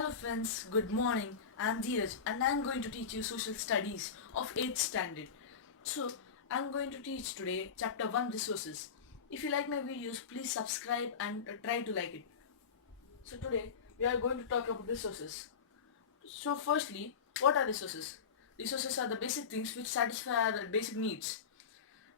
Hello friends, good morning. I'm Dheeraj and I'm going to teach you social studies of 8th standard. So, I'm going to teach today chapter 1 resources. If you like my videos, please subscribe and try to like it. So today we are going to talk about resources. So firstly, what are resources? Resources are the basic things which satisfy our basic needs.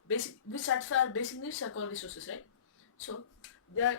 Which satisfy our basic needs are called resources, right? So there are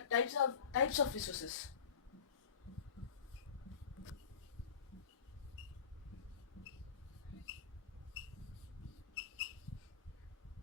types of resources.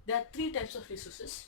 There are three types of resources: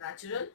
natural,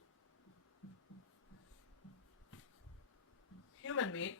human made,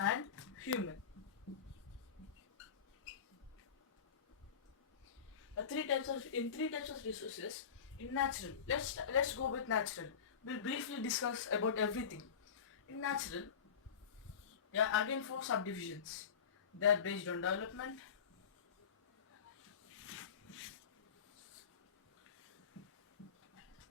and human. Three types of resources. In natural, let's go with natural. We'll briefly discuss about everything. In natural, there are again four subdivisions. They are based on development,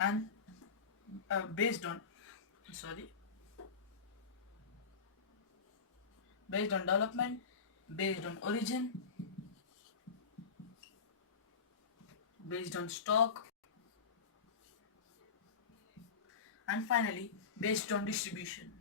and based on sorry based on development, based on origin, based on stock, and finally based on distribution.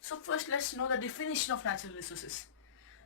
So first, let's know the definition of natural resources.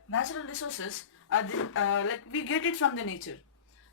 Natural resources are like we get it from the nature,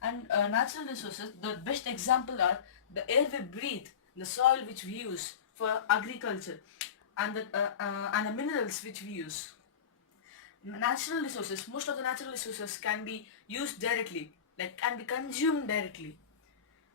and natural resources, the best example are the air we breathe, the soil which we use for agriculture, and the minerals which we use. Natural resources, most of the natural resources can be used directly, like can be consumed directly.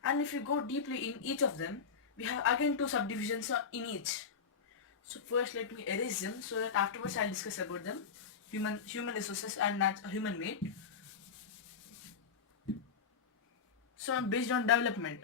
And if you go deeply in each of them, we have again two subdivisions in each. So first let me erase them so that afterwards I'll discuss about them. Human resources and human made. So based on development,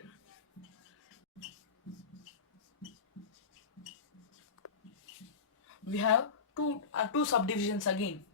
we have two subdivisions again: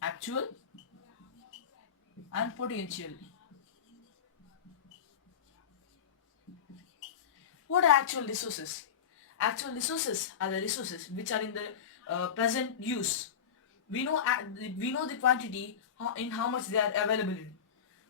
actual and potential. What are actual resources? Actual resources are the resources which are in the present use. We know the quantity in how much they are available in.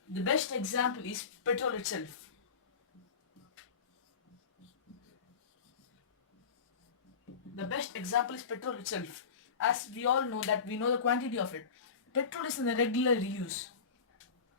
The best example is petrol itself. The best example is petrol itself. As we all know that we know the quantity of it. Petrol is in the regular use.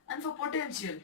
And for potential,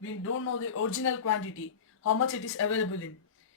we don't know the original quantity, how much it is available in.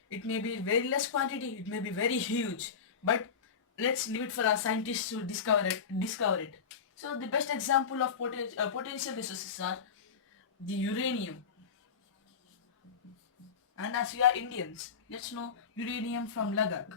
It may be very less quantity, it may be very huge, but let's leave it for our scientists to discover it. So the best example of potential resources are the uranium. And as we are Indians, let's know uranium from Ladakh.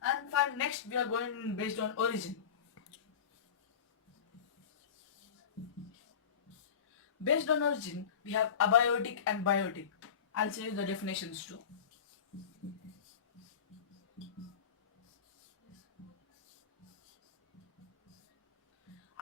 And for next, we are going based on origin. Based on origin, we have abiotic and biotic. I'll say the definitions too.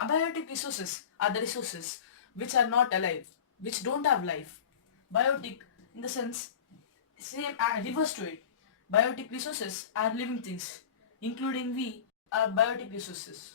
Abiotic resources are the resources which are not alive, which don't have life. Biotic, in the sense, same reverse to it. Biotic resources are living things, including we are biotic resources.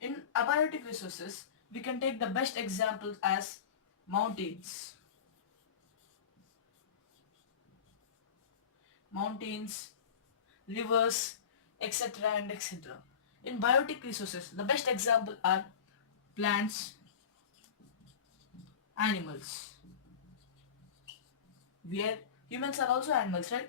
In abiotic resources, we can take the best examples as mountains, rivers, etc. and etc. In biotic resources, the best example are plants, animals. Where humans are also animals, right?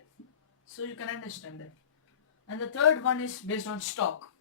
So you can understand that. And the third one is based on stock.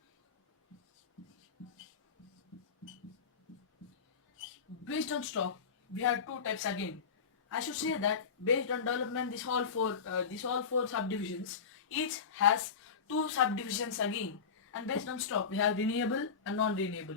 Based on stock, we have two types again. I should say that based on development, these all four subdivisions each has two subdivisions again. And based on stock, we have renewable and non-renewable.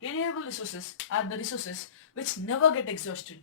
Renewable resources are the resources which never get exhausted,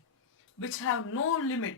which have no limit.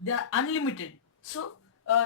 They are unlimited. So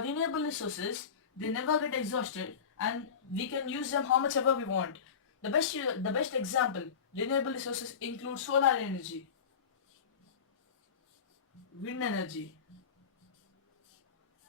renewable resources, they never get exhausted, and we can use them how much ever we want. The best example, renewable resources include solar energy, wind energy,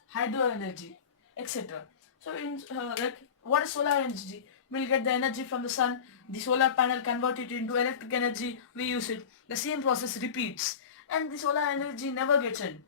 hydro energy, etc. So in like, what is solar energy? We'll get the energy from the sun, the solar panel convert it into electric energy, we use it. The same process repeats, and the solar energy never gets end.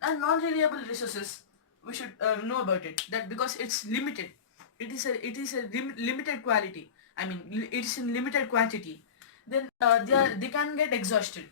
And non-renewable resources, we should know about it, that because it's limited, it is a limited quality, I mean it is in limited quantity, then they can get exhausted.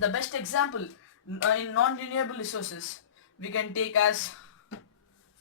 The best example in non-renewable resources we can take as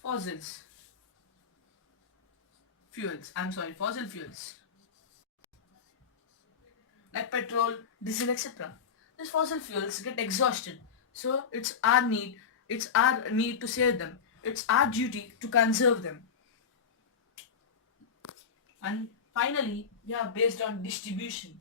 fossils fossil fuels like petrol, diesel, etc. These fossil fuels get exhausted, so it's our need to save them. It's our duty to conserve them. And finally, we are based on distribution.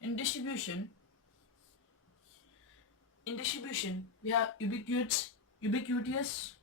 In distribution, we have ubiquitous,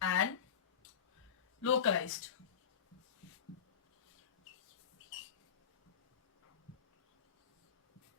and localized.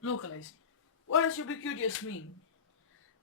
Localized. What does ubiquitous mean?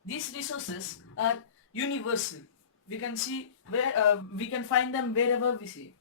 These resources are universal. We can see where we can find them wherever we see.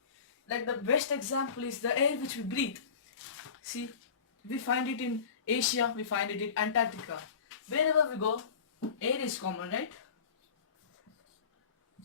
Like the best example is the air which we breathe. See, we find it in Asia, we find it in Antarctica. Wherever we go, air is common, right?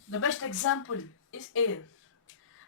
The best example is air.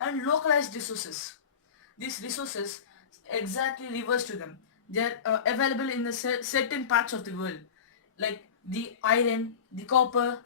And localized resources. These resources exactly reverse to them. They are available in the certain parts of the world, like the iron, the copper.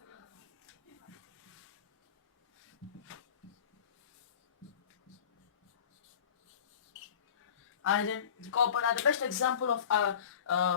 Iron, the copper are the best example of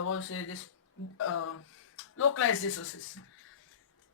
what say this uh, localized resources.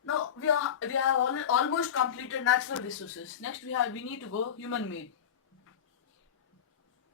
Now we have almost completed natural resources. Next we need to go human made,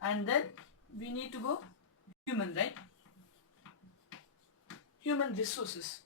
and then we need to go human, right? Human resources.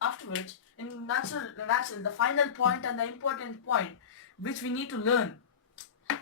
Afterwards, in natural, the final point and the important point which we need to learn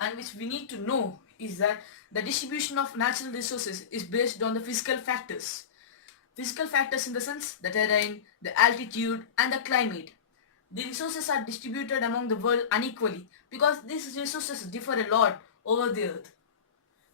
and which we need to know is that the distribution of natural resources is based on the physical factors. Physical factors in the sense the terrain, the altitude, and the climate. The resources are distributed among the world unequally because these resources differ a lot over the earth.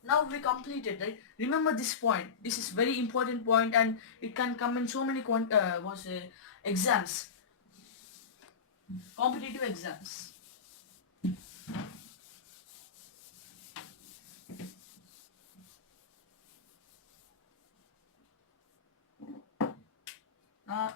Now we completed, right? Remember this point. This is very important point, and it can come in so many exams, competitive exams.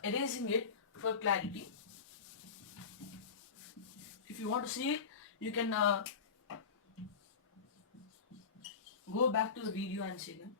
Erasing it for clarity. If you want to see it, you can go back to the video and see them.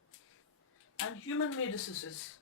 And human-made resources.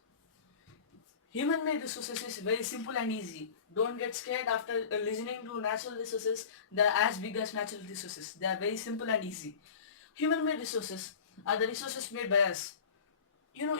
Human-made resources is very simple and easy. Don't get scared after listening to natural resources. They are as big as natural resources. They are very simple and easy. Human-made resources are the resources made by us. You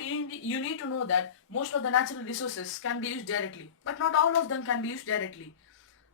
need to know that most of the natural resources can be used directly, but not all of them can be used directly,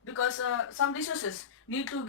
because some resources need to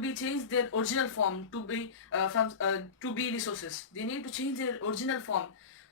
be changed their original form to be to be resources. They need to change their original form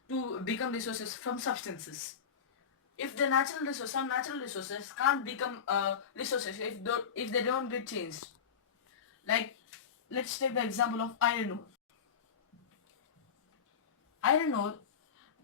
to become resources from substances. If some natural resources can't become resources if they don't get changed. Like, let's take the example of iron ore. Iron ore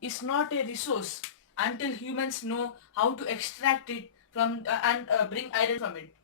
is not a resource until humans know how to extract it from and bring iron from it.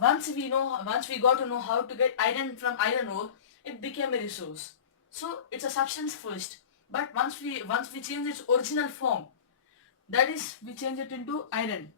Once we got to know how to get iron from iron ore, it became a resource. So it's a substance first, but once we change its original form, that is, we change it into iron.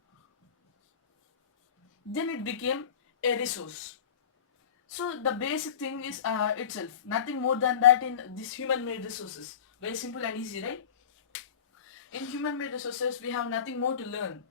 then it became a resource. So the basic thing is itself, nothing more than that in this human-made resources. Very simple and easy, right? In human-made resources, we have nothing more to learn.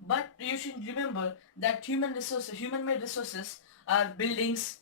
But you should remember that human-made resources are buildings,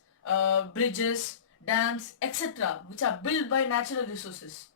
bridges, dams, etc., which are built by natural resources,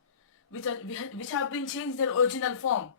which have been changed their original form.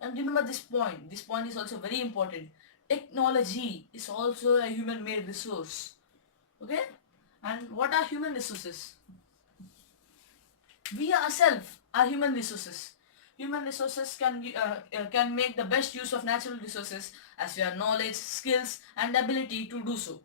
And remember this point. This point is also very important. Technology is also a human-made resource. Okay? And what are human resources? We ourselves are human resources. Human resources can make the best use of natural resources as we have knowledge, skills, and ability to do so.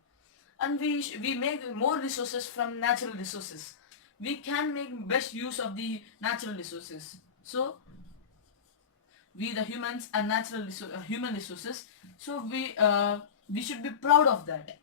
And we make more resources from natural resources. We can make best use of the natural resources. So we the humans are human resources. So we should be proud of that.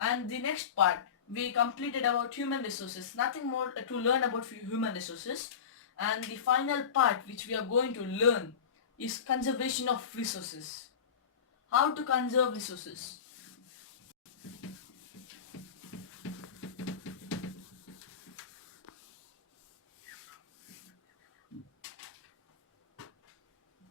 And the next part, we completed about human resources, nothing more to learn about human resources. And the final part which we are going to learn is conservation of resources. How to conserve resources.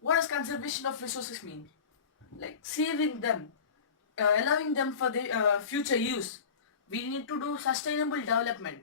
What does conservation of resources mean? Like saving them, allowing them for the future use. We need to do sustainable development.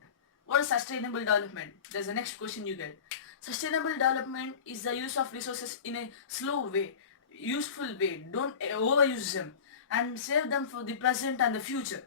What is sustainable development? There's the next question you get. Sustainable development is the use of resources in a slow way, useful way. Don't overuse them and save them for the present and the future.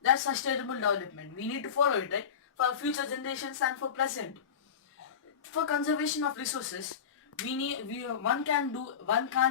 That's sustainable development. We need to follow it, right? For future generations and for present. For conservation of resources, one can't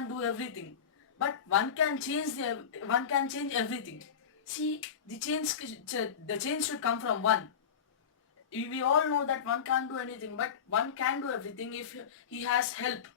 do everything, but one can change everything. See, the change should come from one. We all know that one can't do anything, but one can do everything if he has help.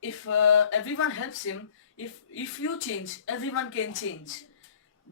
If everyone helps him, if you change, everyone can change.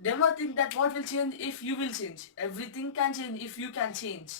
Never think that what will change if you will change. Everything can change if you can change.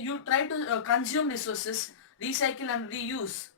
You try to consume resources, recycle and reuse.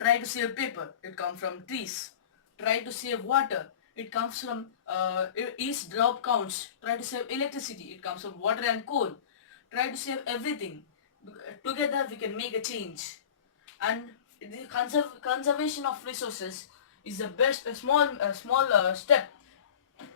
Try to save paper, it comes from trees. Try to save water, it comes from each drop counts. Try to save electricity, it comes from water and coal. Try to save everything. Together we can make a change. And the conservation of resources is the best, a small step.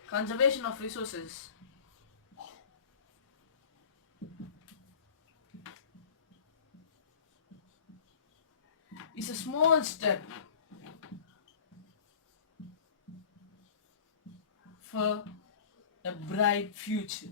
Conservation of resources is a small step for a bright future.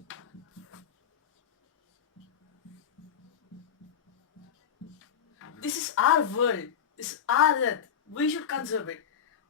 This is our world. This is our earth. We should conserve it.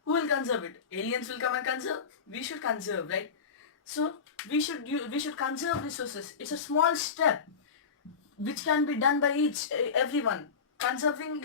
Who will conserve it? Aliens will come and conserve? We should conserve, right? So we should conserve resources. It's a small step which can be done by everyone. Conserving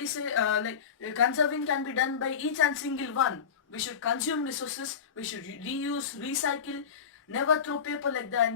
can be done by each and single one. We should consume resources. We should reuse, recycle. Never throw paper like that.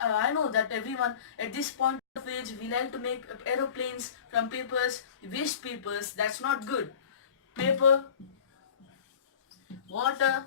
I know that everyone at this point of age we like to make aeroplanes from papers, waste papers. That's not good. Paper, water,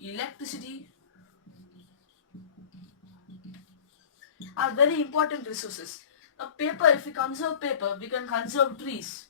electricity are very important resources. Paper, if we conserve paper, we can conserve trees,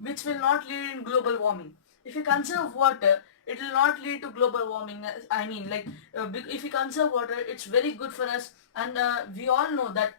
which will not lead in global warming. If we conserve water, it will not lead to global warming. If we conserve water, it's very good for us. And we all know that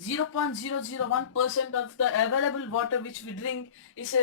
0.001% of the available water which we drink is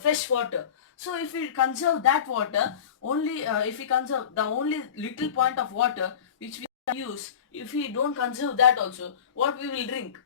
fresh water. So if we conserve that water, if we conserve the only little point of water which we use, if we don't conserve that also, what we will drink?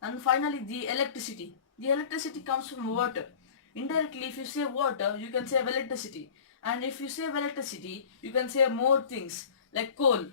And finally, the electricity. The electricity comes from water. Indirectly, if you save water, you can save electricity. And if you save electricity, you can save more things like coal.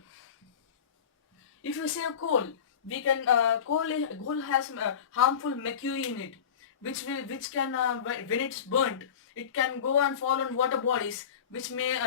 If you save coal, we can coal has harmful mercury in it, which can when it's burnt, it can go and fall on water bodies, which may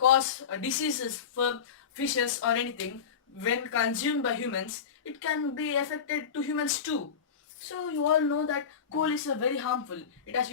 cause diseases for fishes or anything. When consumed by humans, it can be affected to humans too. So you all know that coal is very harmful. It has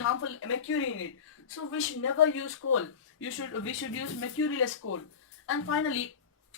harmful mercury in it. So we should never use coal. We should use mercuryless coal. And finally,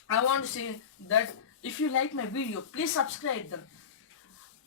I want to say that if you like my video, please subscribe them.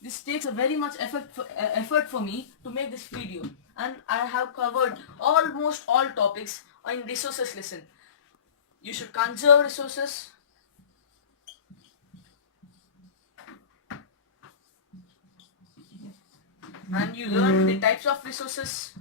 This takes a very much effort for me to make this video, and I have covered almost all topics in resources lesson. You should conserve resources, and you learn the types of resources.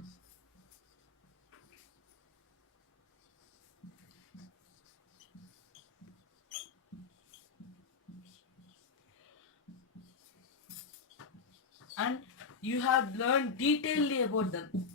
And you have learned detailedly about them.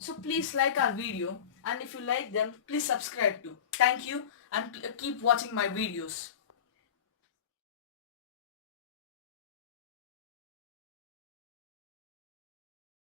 So please like our video, and if you like them, please subscribe too. Thank you, and keep watching my videos.